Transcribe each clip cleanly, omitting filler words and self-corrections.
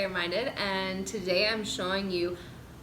Clear-Minded, and today I'm showing you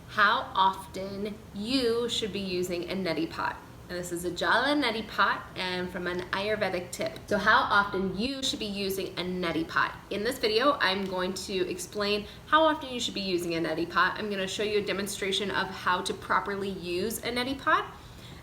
how often you should be using a neti pot. And this is a Jala Neti Pot and from an Ayurvedic tip. So how often you should be using a neti pot. In this video, I'm going to explain how often you should be using a neti pot. I'm going to show you a demonstration of how to properly use a neti pot,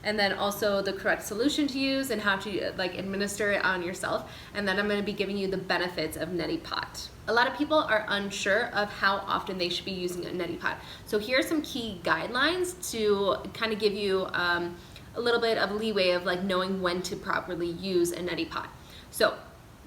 and then also the correct solution to use and how to administer it on yourself. And then I'm going to be giving you the benefits of neti pot. A lot of people are unsure of how often they should be using a neti pot. So here are some key guidelines to kind of give you a little bit of leeway of knowing when to properly use a neti pot. So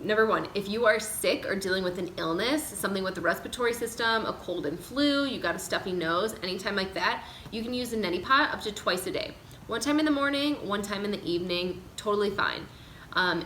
number one, if you are sick or dealing with an illness, something with the respiratory system, a cold and flu, you got a stuffy nose, anytime like that, you can use a neti pot up to twice a day. One time in the morning, one time in the evening, totally fine.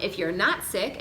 If you're not sick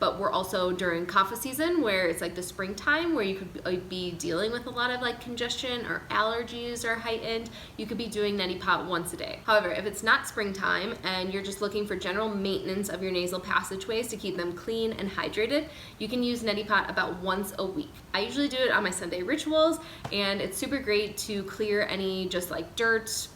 but we're also during Kapha season where it's like the springtime where you could be dealing with a lot of congestion or allergies are heightened, you could be doing neti pot once a day. However, if it's not springtime and you're just looking for general maintenance of your nasal passageways to keep them clean and hydrated, you can use neti pot about once a week. I usually do it on my Sunday rituals, and it's super great to clear any just dirt,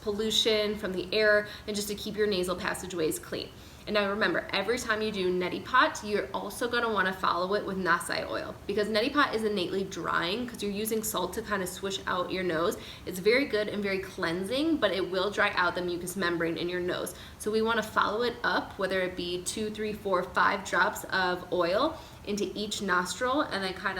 pollution from the air, and just to keep your nasal passageways clean. And now remember, every time you do neti pot, you're also going to want to follow it with nasal oil, because neti pot is innately drying because you're using salt to kind of swish out your nose. It's very good and very cleansing, but it will dry out the mucus membrane in your nose. So we want to follow it up, whether it be 2, 3, 4, 5 drops of oil into each nostril, and then kind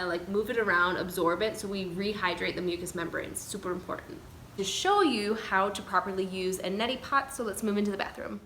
of move it around, absorb it, so we rehydrate the mucus membranes. Super important. To show you how to properly use a neti pot, so let's move into the bathroom.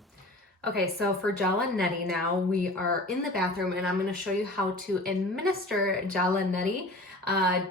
Okay, so for Jala Neti now, we are in the bathroom and I'm going to show you how to administer Jala Neti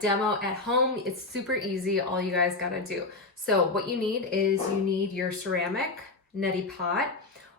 demo at home. It's super easy, all you guys got to do. So what you need is you need your ceramic neti pot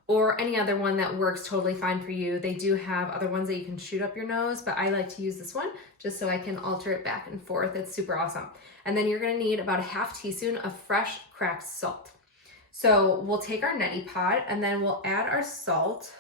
or any other one that works totally fine for you. They do have other ones that you can shoot up your nose, but I like to use this one just so I can alter it back and forth. It's super awesome. And then you're going to need about a half teaspoon of fresh cracked salt. So we'll take our neti pot and then we'll add our salt,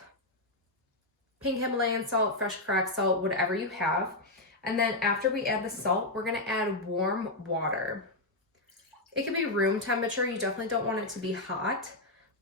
pink Himalayan salt, fresh cracked salt, whatever you have. And then after we add the salt, we're gonna add warm water. It can be room temperature. You definitely don't want it to be hot,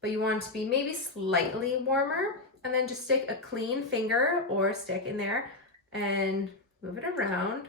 but you want it to be maybe slightly warmer. And then just stick a clean finger or stick in there and move it around.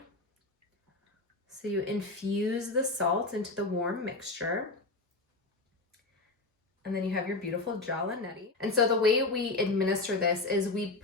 So you infuse the salt into the warm mixture. And then you have your beautiful Jala Neti. And so the way we administer this is we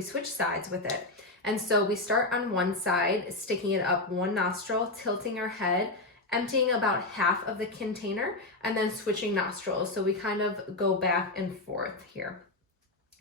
switch sides with it. And so we start on one side, sticking it up one nostril, tilting our head, emptying about half of the container, and then switching nostrils. So we kind of go back and forth here.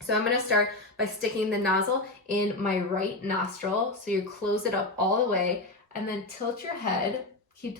So I'm gonna start by sticking the nozzle in my right nostril. So you close it up all the way and then tilt your head, keep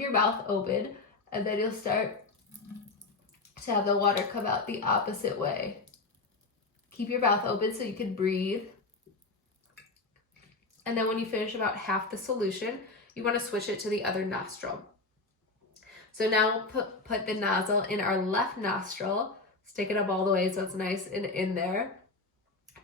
your mouth open, and then you'll start to have the water come out the opposite way. Keep your mouth open so you can breathe. And then when you finish about half the solution, you want to switch it to the other nostril. So now we'll put the nozzle in our left nostril, stick it up all the way so it's nice and in there.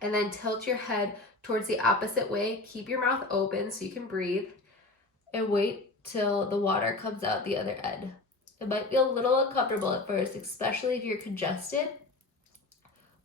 And then tilt your head towards the opposite way. Keep your mouth open so you can breathe. And wait till the water comes out the other end. It might feel a little uncomfortable at first, especially if you're congested,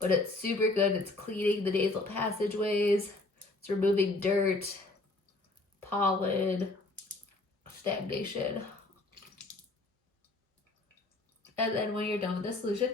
but it's super good. It's cleaning the nasal passageways. It's removing dirt, pollen, stagnation. And then when you're done with the solution,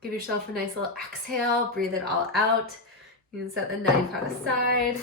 give yourself a nice little exhale, breathe it all out. You can set the neti pot aside.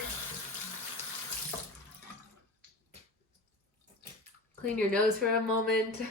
Clean your nose for a moment. And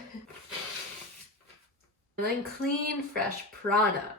then clean, fresh prana.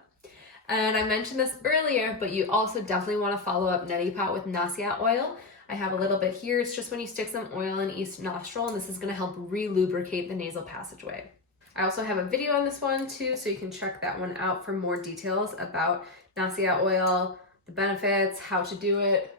And I mentioned this earlier, but you also definitely want to follow up neti pot with nasal oil. I have a little bit here. It's just when you stick some oil in each nostril, and this is going to help re-lubricate the nasal passageway. I also have a video on this one too, so you can check that one out for more details about nasal oil, the benefits, how to do it.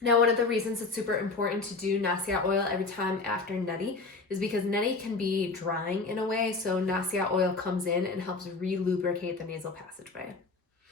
Now, one of the reasons it's super important to do nasal oil every time after neti is because neti can be drying in a way, so nasal oil comes in and helps re-lubricate the nasal passageway.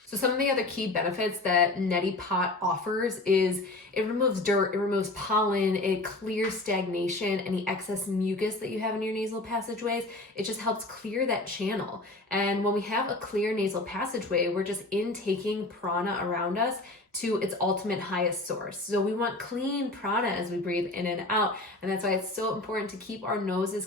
So some of the other key benefits that Neti Pot offers is it removes dirt, it removes pollen, it clears stagnation, any excess mucus that you have in your nasal passageways. It just helps clear that channel. And when we have a clear nasal passageway, we're just intaking prana around us to its ultimate highest source. So we want clean prana as we breathe in and out. And that's why it's so important to keep our noses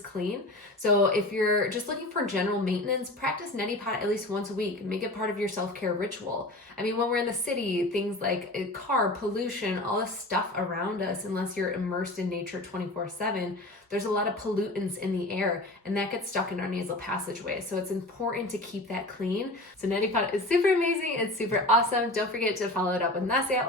clean. So if you're just looking for general maintenance, practice Neti Pot at least once a week. Make it part of your self-care ritual. I mean, when we're in the city, things like car pollution, all the stuff around us, unless you're immersed in nature 24/7, there's a lot of pollutants in the air, and that gets stuck in our nasal passageway. So it's important to keep that clean. So Neti Pot is super amazing. It's super awesome. Don't forget to follow it up with nasal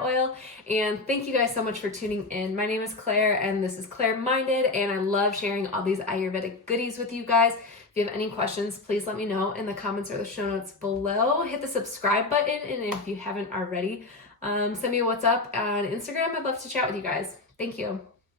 oil. And thank you guys so much for tuning in. My name is Claire, and this is Claire Minded, and I love sharing all these Ayurvedic goodies with you guys. If you have any questions, please let me know in the comments or the show notes below. Hit the subscribe button, and if you haven't already, send me a WhatsApp on Instagram. I'd love to chat with you guys. Thank you.